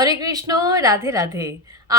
হরে কৃষ্ণ, রাধে রাধে।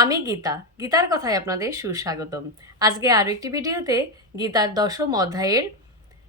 আমি গীতা, গীতার কথায় আপনাদের সুস্বাগতম। আজকে আরও একটি ভিডিওতে গীতার 10ম অধ্যায়ের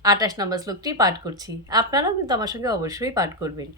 28 নম্বর শ্লোকটি পাঠ করছি। আপনারাও কিন্তু আমার সঙ্গে অবশ্যই পাঠ করবেন।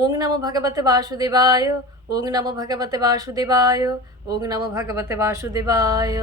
ওং নমো ভগবতে বাসুদেবায়, ওং নমো ভগবতে বাসুদেবায়, ওং নমো ভগবতে বাসুদেবায়।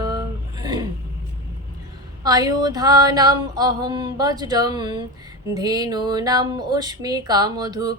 আয়ুধানাম অহম বজ্রম, ধেনূনাম অস্মি কামধুক,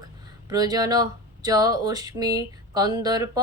প্রজনঃ চ অস্মি কন্দর্প,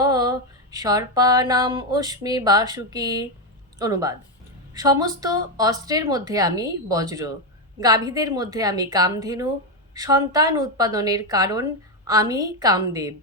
সর্পানাম অস্মি বাসুকি। অনুবাদ: সমস্ত অস্ত্রের মধ্যে আমি বজ্র, গাভীদের মধ্যে আমি কামধেনু, সন্তান উৎপাদনের কারণ আমি কামদেব,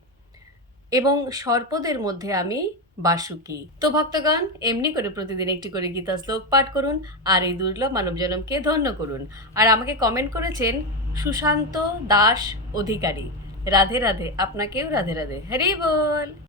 এবং সর্পদের মধ্যে আমি বাসুকি। তো ভক্তগণ, এমনি করে প্রতিদিন একটি করে গীতা শ্লোক পাঠ করুন আর এই দুর্লভ মানব জনমকে ধন্য করুন। আর আমাকে কমেন্ট করেছেন সুশান্ত দাস অধিকারী। রাধে রাধে, আপনাকেও রাধে রাধে। হরি বল।